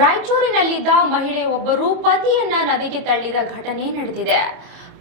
ರಾಯಚೂರಿನಲ್ಲಿದ್ದ ಮಹಿಳೆ ಒಬ್ಬರು ಪತಿಯನ್ನ ನದಿಗೆ ತಳ್ಳಿದ ಘಟನೆ ನಡೆದಿದೆ.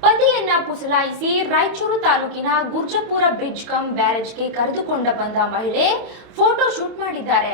ಪತಿಯನ್ನ ಪುಸಲಾಯಿಸಿ ರಾಯಚೂರು ತಾಲೂಕಿನ ಗುರ್ಜಪುರ ಬ್ರಿಡ್ಜ್ ಕಮ್ ಬ್ಯಾರೇಜ್ಗೆ ಕರೆದುಕೊಂಡ ಬಂದ ಮಹಿಳೆ ಫೋಟೋ ಶೂಟ್ ಮಾಡಿದ್ದಾರೆ.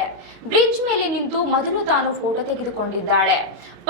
ಬ್ರಿಡ್ಜ್ ಮೇಲೆ ನಿಂತು ಮೊದಲು ತಾನು ಫೋಟೋ ತೆಗೆದುಕೊಂಡಿದ್ದಾಳೆ.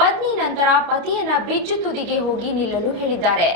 ಪತ್ನಿ ನಂತರ ಪತಿಯನ್ನ ಬ್ರಿಡ್ಜ್ ತುದಿಗೆ ಹೋಗಿ ನಿಲ್ಲಲು ಹೇಳಿದ್ದಾರೆ.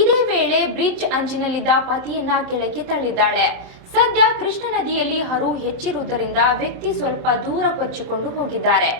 ಇದೇ ವೇಳೆ ಬ್ರಿಡ್ಜ್ ಅಂಚಿನಲ್ಲಿದ್ದ ಪತಿಯನ್ನ ಕೆಳಗೆ ತಳ್ಳಿದ್ದಾಳೆ. ಸದ್ಯ ಕೃಷ್ಣ ನದಿಯಲ್ಲಿ ಹರಿವು ಹೆಚ್ಚಿರುವುದರಿಂದ ವ್ಯಕ್ತಿ ಸ್ವಲ್ಪ ದೂರ ಕೊಚ್ಚಿಕೊಂಡು ಹೋಗಿದ್ದಾರೆ.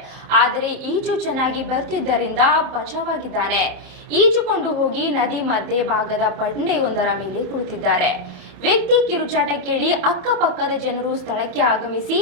ಆದರೆ ಈಜು ಚೆನ್ನಾಗಿ ಬರ್ತಿದ್ದರಿಂದ ಬಚಾವಾಗಿದ್ದಾರೆ. ಈಜುಕೊಂಡು ಹೋಗಿ ನದಿ ಮಧ್ಯೆ ಭಾಗದ ಬಂಡೆಯೊಂದರ ಮೇಲೆ ಕುಳಿತಿದ್ದಾರೆ. ವ್ಯಕ್ತಿ ಕಿರುಚಾಟ ಕೇಳಿ ಅಕ್ಕಪಕ್ಕದ ಜನರು ಸ್ಥಳಕ್ಕೆ ಆಗಮಿಸಿ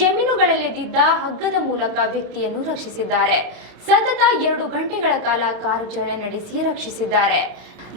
ಜಮೀನುಗಳಲ್ಲಿದ್ದ ಹಗ್ಗದ ಮೂಲಕ ವ್ಯಕ್ತಿಯನ್ನು ರಕ್ಷಿಸಿದ್ದಾರೆ. ಸತತ 2 ಗಂಟೆಗಳ ಕಾಲ ಕಾರ್ಯಾಚರಣೆ ನಡೆಸಿ ರಕ್ಷಿಸಿದ್ದಾರೆ.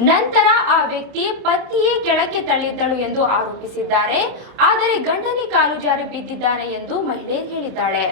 ನಂತರ ಆ ವ್ಯಕ್ತಿ ಪತಿಯೇ ಕೆಳಕ್ಕೆ ತಳ್ಳಿದ್ದಳು ಎಂದು ಆರೋಪಿಸಿದ್ದಾರೆ. ಆದರೆ ಗಂಡನೇ ಕಾಲು ಜಾರಿ ಬಿದ್ದಿದ್ದಾನೆ ಎಂದು ಮಹಿಳೆ ಹೇಳಿದ್ದಾಳೆ.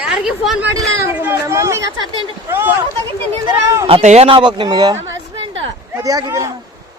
ಯಾರಿಗೆ ಫೋನ್ ಮಾಡಿಲ್ಲ, ನಮ್ಮ ಮಮ್ಮಿಗೆ ಹಚ್ಚತ್ತೇನ್ರಿ. ಫೋಟೋ ತೆಗಿತೀನಿ ಅಂದ್ರ ಅತ್ತ ಏನಾಗಬೇಕು ನಿಮಗೆ? ನಮ್ಮ ಹಸ್ಬೆಂಡ್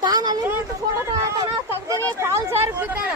ತಾನ ಅಲ್ಲಿ ನಿಂತು ಫೋಟೋ ತಗೊಳ್ತಾನ, ತೆಗ್ದಿಗೆ ಕಾಲು ಜಾರಿ ಬಿದ್ದಾನ.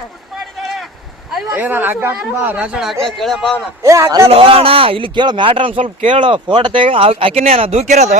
ಇಲ್ಲಿ ಕೇಳು ಮ್ಯಾಟ್ರ್ ಒಂದ್ ಸ್ವಲ್ಪ ಕೇಳು. ಫೋಟೋ ತೆಗಿ ಆಕಿನೇ ದೂಕಿರೋದು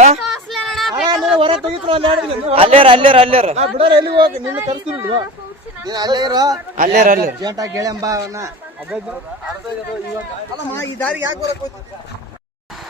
ಅಲ್ಲೇರ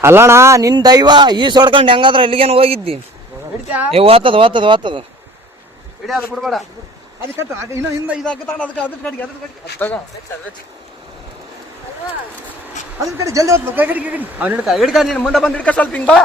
ಅಲ್ಲಣ್ಣ, ನಿನ್ ದೈವ ಈ ಸೊಡ್ಕೊಂಡ್ ಹೆಂಗಾದ್ರ ಎಲ್ಲಿಗೇನು ಹೋಗಿದ್ದಿ? ಓದ್ತದ ಮುಂದೆ ಬಂದ್ ಹಿಡ್ಕ ಸ್ವಲ್ಪ ಹಿಂಗ್ ಬಾ.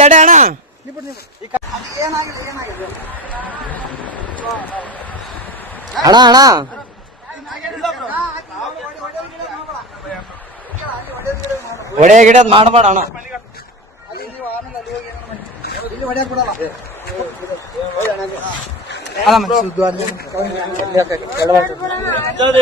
ತಡಿ ಅಣ್ಣ. ಒಡೆ ಗಿಡದ್ ಮಾಡಬೇಡ ಅಣ್ಣ.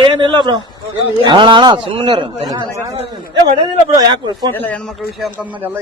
ಏನಿಲ್ಲ ಬ್ರೋ, ಅಣ್ಣ ಸುಮ್ಮನೆ ಹೊಡೆದಿಲ್ಲ ಬ್ರೋ. ಯಾಕೆ ಹೆಣ್ಮಕ್ಳ ವಿಷಯ ಅಂತಂದ್ಮೇಲೆ ಎಲ್ಲ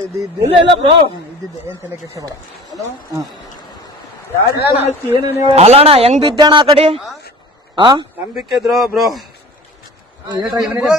ಇಲ್ಲ ಬ್ರೋ, ಇದ್ದಿದ್ದೆ ಏನ್ ತಲೆ ಕೆಡ್ಸ ಬೇಡ. ಅಲ್ಲಣ್ಣ ಹೆಂಗ್ ಬಿದ್ದಣ್ಣ ಆ ಕಡೆ? ನಂಬಿಕೆ ಇದ್ರು ಬ್ರೋ.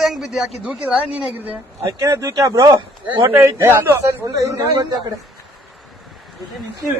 ಹೆಂಗ್ ಬಿದ್ದೆ? ಯಾಕೆ ದೂಕಿದ್ರ ನೀನ್ ಹೇಗಿದ್ದೆ? ಅಕ್ಕೇನೆ ದೂಕ್ಯ ಬ್ರೋ. ಫೋಟೋ ಐತಿ ನಿಂತೀವಿ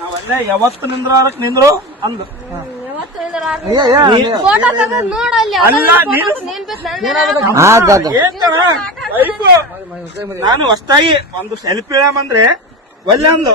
ನಾವಲ್ಲೇ ಯಾವತ್ತು ನಿಂದ್ರಾರಕ್ ನಿಂದ್ರು ಅಂದು. ನಾನು ಹೊಸ್ತಾಗಿ ಒಂದು ಸೆಲ್ಫಿ ಅಂದ್ರೆ ಒಳ್ಳೆ ಅಂದು.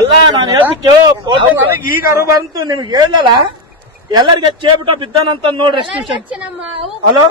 ಅಲ್ಲ ನಾನು ಹೇಳ್ತಿಕ್ಕೆ ಈಗ ಅರು ಬಂತು ನಿಮ್ಗೆ ಹೇಳಲ್ಲ. ಎಲ್ಲರಿಗೆ ಚೇಬಿಟ ಬಿದ್ದಾನಂತ ನೋಡ್ರಿ. ಎಷ್ಟು ಹಲೋ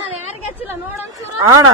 ಅಣ್ಣ,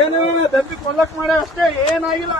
ಏನು ದಬ್ಬಿ ಕೊಲ್ಲಕ್ ಮಾಡ ಅಷ್ಟೇ, ಏನಾಗಿಲ್ಲ.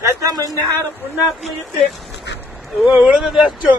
ಕಚ್ಚಮ್ಮ ಇನ್ಯಾರು ಪುಣ್ಯಾತ್ಮ ಇತ್ತೆ ಉಳಿದಿದೆ ಅಷ್ಟು.